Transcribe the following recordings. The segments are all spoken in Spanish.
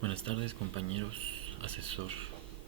Buenas tardes, compañeros, asesor.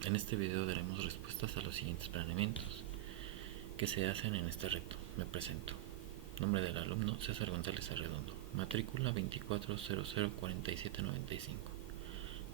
En este video daremos respuestas a los siguientes planeamientos que se hacen en este reto. Me presento. Nombre del alumno: César González Arredondo. Matrícula 24004795.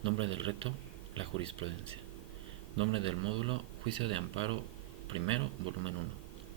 Nombre del reto: la jurisprudencia. Nombre del módulo: Juicio de amparo primero, volumen 1.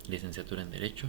Licenciatura en Derecho.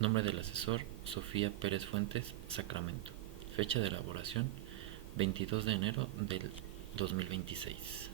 Nombre del asesor: Sofía Pérez Fuentes, Sacramento. Fecha de elaboración: 22 de enero del 2026.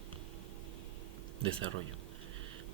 Desarrollo.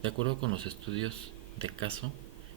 De acuerdo con los estudios de caso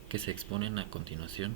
que se exponen a continuación,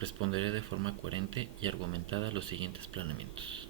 responderé de forma coherente y argumentada a los siguientes planeamientos.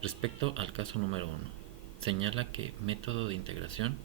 Respecto al caso número 1, señala que método de integración,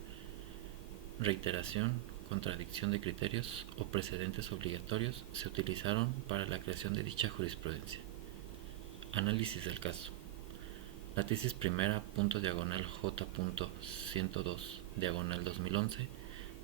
reiteración, contradicción de criterios o precedentes obligatorios se utilizaron para la creación de dicha jurisprudencia. Análisis del caso. La tesis primera, J.J.102, 2011,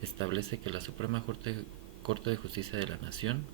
establece que la Suprema Corte de Justicia de la Nación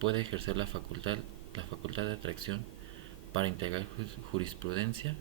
puede ejercer la facultad de atracción para integrar jurisprudencia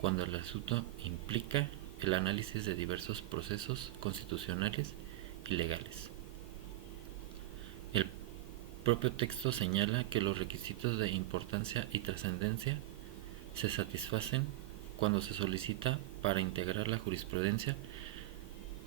cuando el asunto implica el análisis de diversos procesos constitucionales y legales. El propio texto señala que los requisitos de importancia y trascendencia se satisfacen cuando se solicita para integrar la jurisprudencia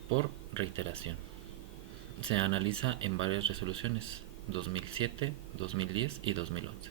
por reiteración. Se analiza en varias resoluciones, 2007, 2010 y 2011,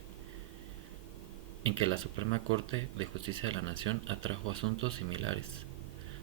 en que la Suprema Corte de Justicia de la Nación atrajo asuntos similares,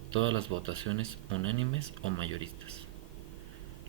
todas las votaciones unánimes o mayoristas,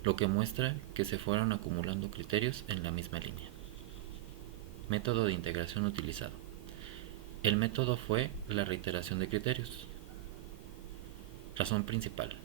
lo que muestra que se fueron acumulando criterios en la misma línea. Método de integración utilizado. El método fue la reiteración de criterios. Razón principal.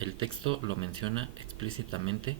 El texto lo menciona explícitamente: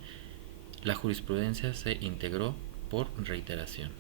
la jurisprudencia se integró por reiteración.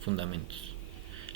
Fundamentos.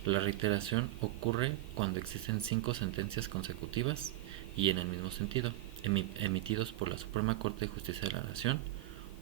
La reiteración ocurre cuando existen 5 sentencias consecutivas y en el mismo sentido, emitidos por la Suprema Corte de Justicia de la Nación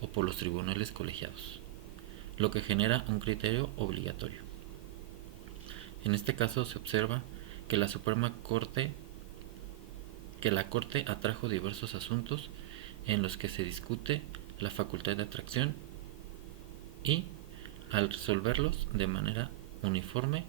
o por los tribunales colegiados, lo que genera un criterio obligatorio. En este caso se observa que la Corte atrajo diversos asuntos en los que se discute la facultad de atracción y, al resolverlos de manera uniforme,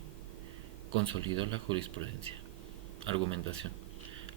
consolidó la jurisprudencia. Argumentación.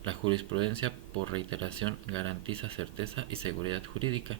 La jurisprudencia por reiteración garantiza certeza y seguridad jurídica,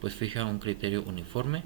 pues fija un criterio uniforme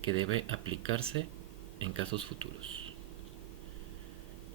que debe aplicarse en casos futuros.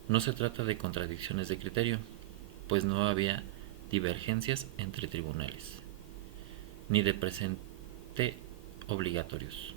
No se trata de contradicciones de criterio, pues no había divergencias entre tribunales, ni de precedente obligatorios,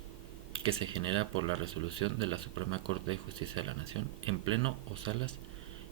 que se genera por la resolución de la Suprema Corte de Justicia de la Nación en pleno o salas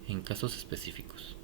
en casos específicos.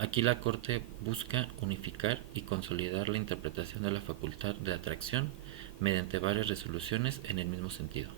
Aquí la Corte busca unificar y consolidar la interpretación de la facultad de atracción mediante varias resoluciones en el mismo sentido.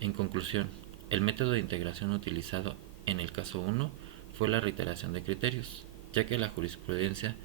En conclusión, el método de integración utilizado en el caso 1 fue la reiteración de criterios, ya que la jurisprudencia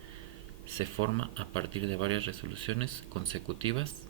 se forma a partir de varias resoluciones consecutivas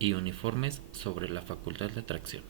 y uniformes sobre la facultad de atracción.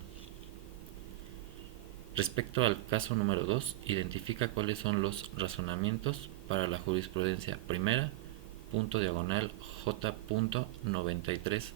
Respecto al caso número 2, identifica cuáles son los razonamientos para la jurisprudencia primera, J.93,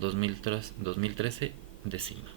2013, décima.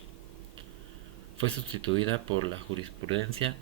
Fue sustituida por la jurisprudencia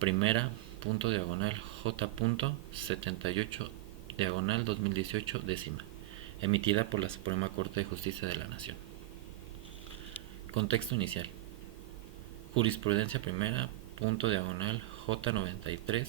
primera, J.78, 2018, décima, emitida por la Suprema Corte de Justicia de la Nación. Contexto inicial. Jurisprudencia primera, J93,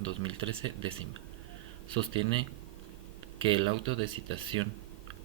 2013, décima. Sostiene que el auto de citación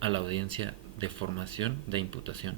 a la audiencia de formación de imputación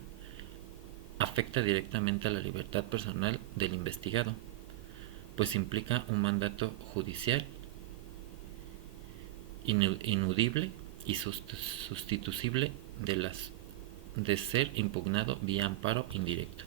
afecta directamente a la libertad personal del investigado, pues implica un mandato judicial ineludible y sustitucible de ser impugnado vía amparo indirecto.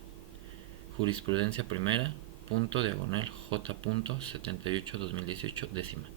Jurisprudencia primera, J.78, 2018, décima.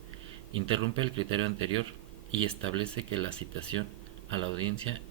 Interrumpe el criterio anterior y establece que la citación a la audiencia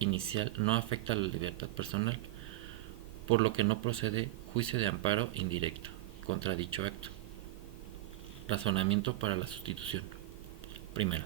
inicial no afecta a la libertad personal, por lo que no procede juicio de amparo indirecto contra dicho acto. Razonamiento para la sustitución. Primero,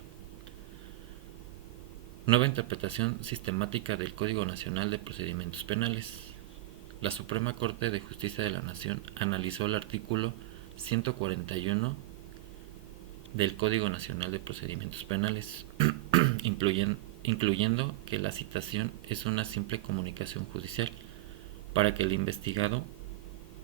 nueva interpretación sistemática del Código Nacional de Procedimientos Penales. La Suprema Corte de Justicia de la Nación analizó el artículo 141 del Código Nacional de Procedimientos Penales, incluyendo que la citación es una simple comunicación judicial para que el investigado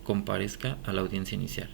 comparezca a la audiencia inicial.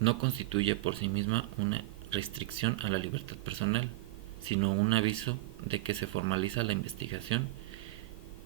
No constituye por sí misma una restricción a la libertad personal, sino un aviso de que se formaliza la investigación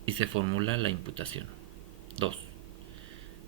y se formula la imputación. 2.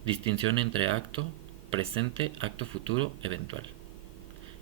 Distinción entre acto presente, acto futuro, eventual.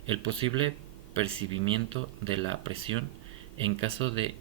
El posible percibimiento de la presión en caso de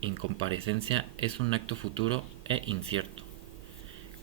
incomparecencia es un acto futuro e incierto,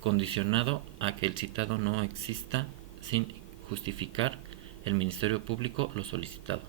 condicionado a que el citado no exista sin justificar el Ministerio Público lo solicitado.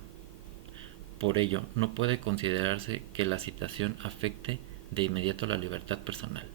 Por ello, no puede considerarse que la citación afecte de inmediato la libertad personal.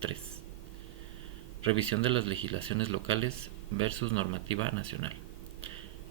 3. Revisión de las legislaciones locales versus normativa nacional.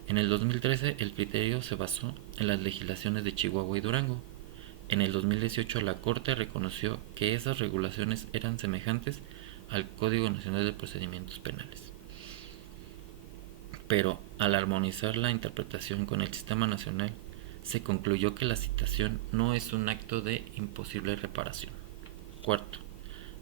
En el 2013 el criterio se basó en las legislaciones de Chihuahua y Durango. En el 2018 la Corte reconoció que esas regulaciones eran semejantes al Código Nacional de Procedimientos Penales. Pero al armonizar la interpretación con el sistema nacional, se concluyó que la citación no es un acto de imposible reparación. Cuarto,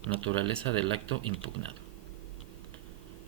naturaleza del acto impugnado.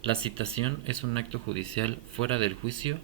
La citación es un acto judicial fuera del juicio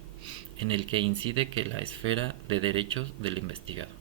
en el que incide que la esfera de derechos del investigado.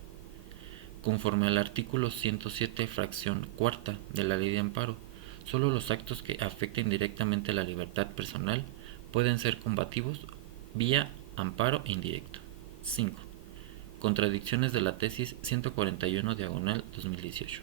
Conforme al artículo 107, fracción cuarta de la Ley de Amparo, solo los actos que afecten directamente la libertad personal pueden ser combativos vía amparo indirecto. 5. Contradicciones de la tesis 141 diagonal 2018.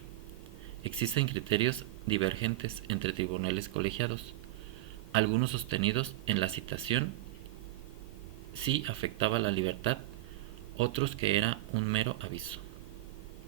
Existen criterios divergentes entre tribunales colegiados, algunos sostenidos en la citación sí afectaba la libertad, otros que era un mero aviso.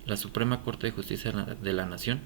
La Suprema Corte de Justicia de la Nación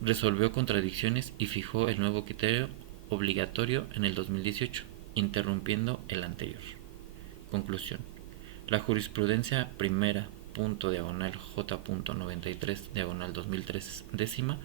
resolvió contradicciones y fijó el nuevo criterio obligatorio en el 2018, interrumpiendo el anterior. Conclusión. La jurisprudencia primera J.93 2003 décima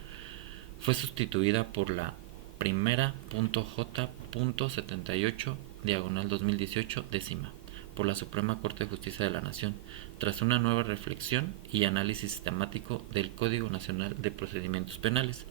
fue sustituida por la primera J.78 2018 décima por la Suprema Corte de Justicia de la Nación, tras una nueva reflexión y análisis sistemático del Código Nacional de Procedimientos Penales.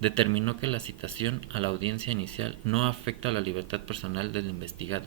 Determinó que la citación a la audiencia inicial no afecta a la libertad personal del investigado,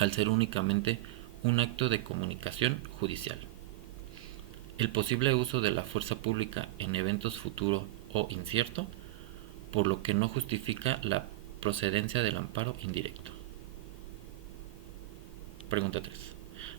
al ser únicamente un acto de comunicación judicial. El posible uso de la fuerza pública en eventos futuro o incierto, por lo que no justifica la procedencia del amparo indirecto. Pregunta 3.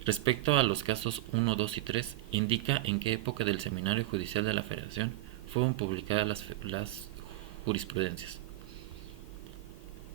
Respecto a los casos 1, 2 y 3, indica en qué época del Seminario Judicial de la Federación fueron publicadas las jurisprudencias.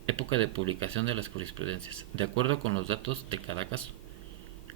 Época de publicación de las jurisprudencias, de acuerdo con los datos de cada caso.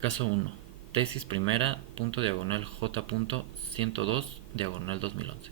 Caso 1. Tesis primera, J.102, 2011.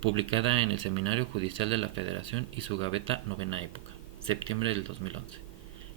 Publicada en el Seminario Judicial de la Federación y su gaveta novena época, septiembre del 2011.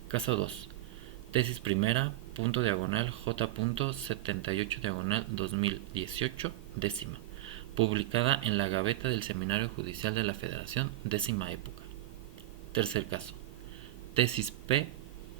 Caso 2. Tesis primera, J.78, 2018, décima. Publicada en la gaveta del Seminario Judicial de la Federación, décima época. Tercer caso. Tesis P.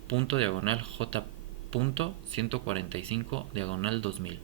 J.145, 2000.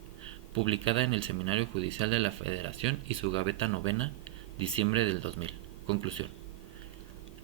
Publicada en el Seminario Judicial de la Federación y su gaveta novena, diciembre del 2000. Conclusión.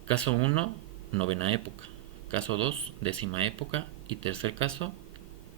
Caso 1, novena época. Caso 2, décima época. Y tercer caso,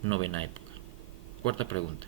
novena época. Cuarta pregunta.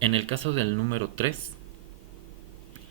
En el caso del número 3,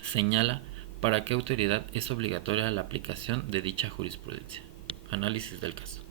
señala para qué autoridad es obligatoria la aplicación de dicha jurisprudencia. Análisis del caso.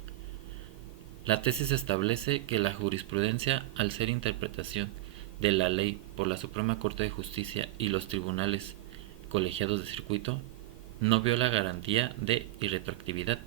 La tesis establece que la jurisprudencia, al ser interpretación de la ley por la Suprema Corte de Justicia y los tribunales colegiados de circuito, no viola garantía de irretroactividad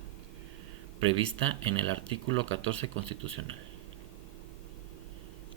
prevista en el artículo 14 constitucional.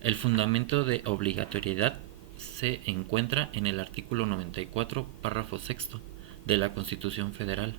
El fundamento de obligatoriedad se encuentra en el artículo 94, párrafo sexto de la Constitución Federal,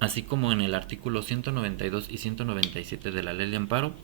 así como en el artículo 192 y 197 de la Ley de Amparo,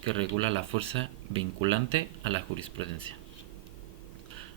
que regula la fuerza vinculante a la jurisprudencia.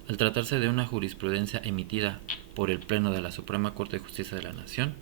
Al tratarse de una jurisprudencia emitida por el Pleno de la Suprema Corte de Justicia de la Nación,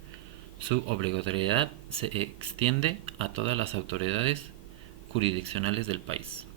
su obligatoriedad se extiende a todas las autoridades jurisdiccionales del país.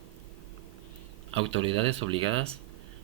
Autoridades obligadas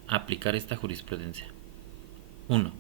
a aplicar esta jurisprudencia. 1.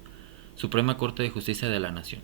Suprema Corte de Justicia de la Nación.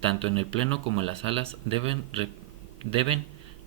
Tanto en el Pleno como en las salas deben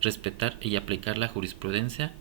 respetar y aplicar la jurisprudencia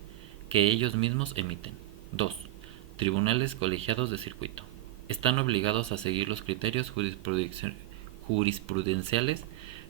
que ellos mismos emiten. 2. Tribunales colegiados de circuito. Están obligados a seguir los criterios jurisprudenciales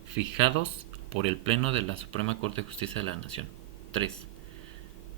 fijados por el Pleno de la Suprema Corte de Justicia de la Nación. 3.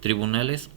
Tribunales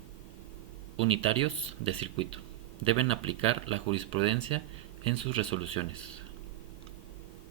unitarios de circuito. Deben aplicar la jurisprudencia en sus resoluciones.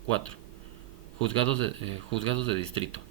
4. Juzgados de distrito.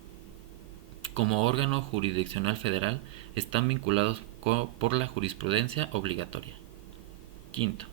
Como órgano jurisdiccional federal, están vinculados por la jurisprudencia obligatoria. 5.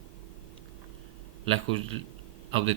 Las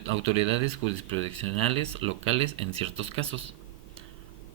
autoridades jurisprudenciales locales en ciertos casos.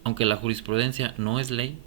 Aunque la jurisprudencia no es ley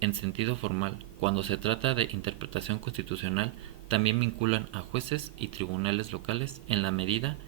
en sentido formal, cuando se trata de interpretación constitucional, también vinculan a jueces y tribunales locales en la medida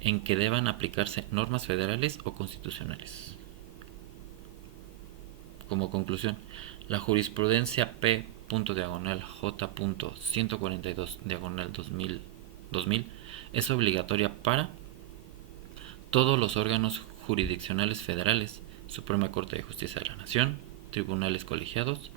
en que deban aplicarse normas federales o constitucionales. Como conclusión, la jurisprudencia P.J.142/2000 es obligatoria para todos los órganos jurisdiccionales federales, Suprema Corte de Justicia de la Nación, tribunales colegiados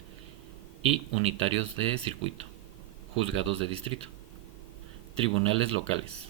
y unitarios de circuito, juzgados de distrito, tribunales locales,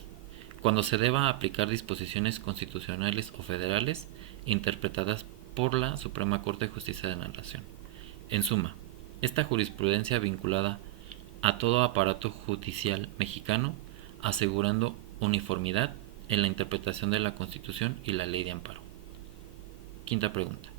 cuando se deba aplicar disposiciones constitucionales o federales interpretadas por la Suprema Corte de Justicia de la Nación. En suma, esta jurisprudencia vinculada a todo aparato judicial mexicano, asegurando uniformidad en la interpretación de la Constitución y la Ley de Amparo. Quinta pregunta.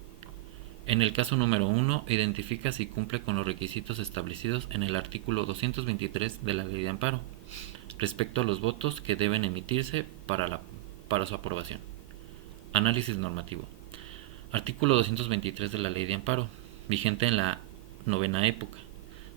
En el caso número 1, identifica si cumple con los requisitos establecidos en el artículo 223 de la Ley de Amparo, respecto a los votos que deben emitirse para su aprobación. Análisis normativo. Artículo 223 de la Ley de Amparo, vigente en la novena época,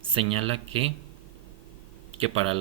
señala que para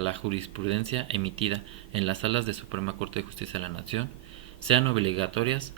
la jurisprudencia emitida en las salas de Suprema Corte de Justicia de la Nación sean obligatorias,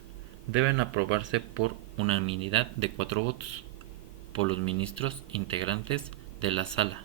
deben aprobarse por unanimidad de 4 votos por los ministros integrantes de la sala.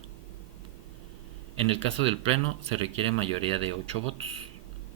En el caso del Pleno se requiere mayoría de 8 votos.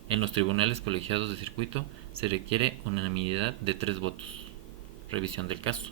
En los tribunales colegiados de circuito se requiere unanimidad de 3 votos. Revisión del caso.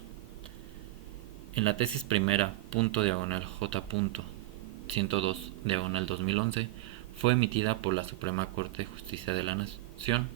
En la tesis primera, J.102/2011, fue emitida por la Suprema Corte de Justicia de la Nación.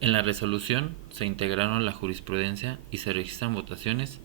En la resolución se integraron la jurisprudencia y se registran votaciones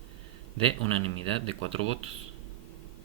de unanimidad de 4 votos,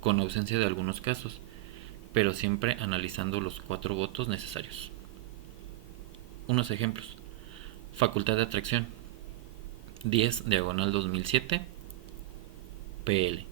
con ausencia de algunos casos, pero siempre analizando los 4 votos necesarios. Unos ejemplos. Facultad de atracción 10/2007 PL,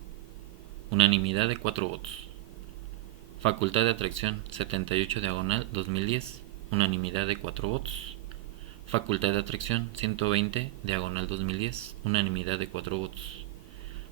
unanimidad de 4 votos. Facultad de atracción 78/2010, unanimidad de 4 votos. Facultad de atracción 120/2010, unanimidad de 4 votos.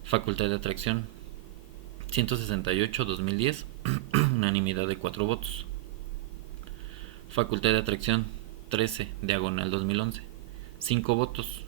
Facultad de atracción 168/2010, unanimidad de 4 votos. Facultad de atracción 13/2011, 5 votos,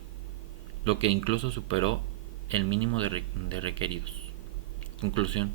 lo que incluso superó el mínimo de requeridos. Conclusión.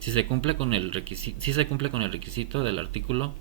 Si se cumple con el requisito del artículo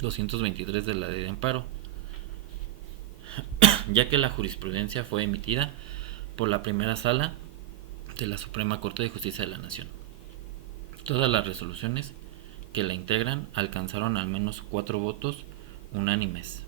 223 de la Ley de Amparo, ya que la jurisprudencia fue emitida por la primera sala de la Suprema Corte de Justicia de la Nación. Todas las resoluciones que la integran alcanzaron al menos 4 votos unánimes,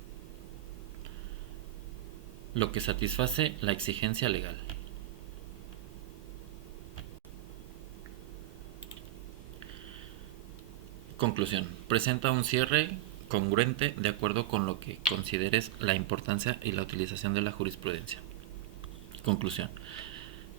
lo que satisface la exigencia legal. Conclusión. Presenta un cierre congruente de acuerdo con lo que consideres la importancia y la utilización de la jurisprudencia. Conclusión.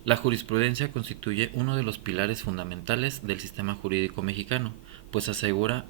La jurisprudencia constituye uno de los pilares fundamentales del sistema jurídico mexicano, pues asegura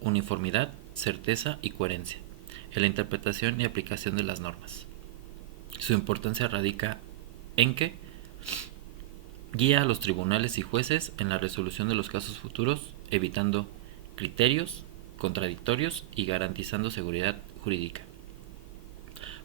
uniformidad, certeza y coherencia en la interpretación y aplicación de las normas. Su importancia radica en que guía a los tribunales y jueces en la resolución de los casos futuros, evitando criterios contradictorios y garantizando seguridad jurídica.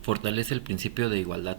Fortalece el principio de igualdad,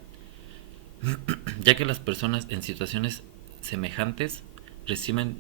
ya que las personas en situaciones semejantes reciben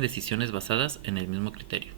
decisiones basadas en el mismo criterio.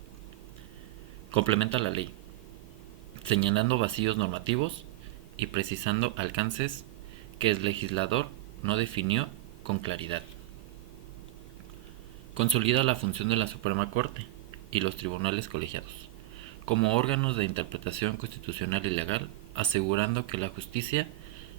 Complementa la ley, señalando vacíos normativos y precisando alcances que el legislador no definió con claridad. Consolida la función de la Suprema Corte y los tribunales colegiados como órganos de interpretación constitucional y legal, asegurando que la justicia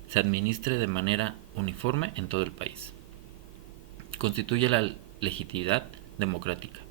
se administre de manera uniforme en todo el país. Constituye la legitimidad democrática,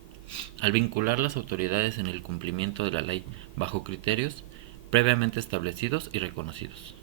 al vincular las autoridades en el cumplimiento de la ley bajo criterios previamente establecidos y reconocidos.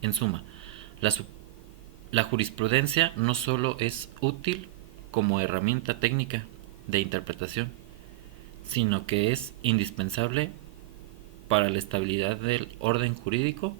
En suma, la jurisprudencia no solo es útil como herramienta técnica de interpretación, sino que es indispensable para la estabilidad del orden jurídico,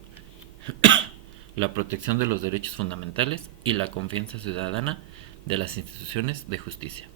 la protección de los derechos fundamentales y la confianza ciudadana de las instituciones de justicia.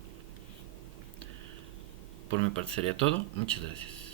Por mi parte sería todo. Muchas gracias.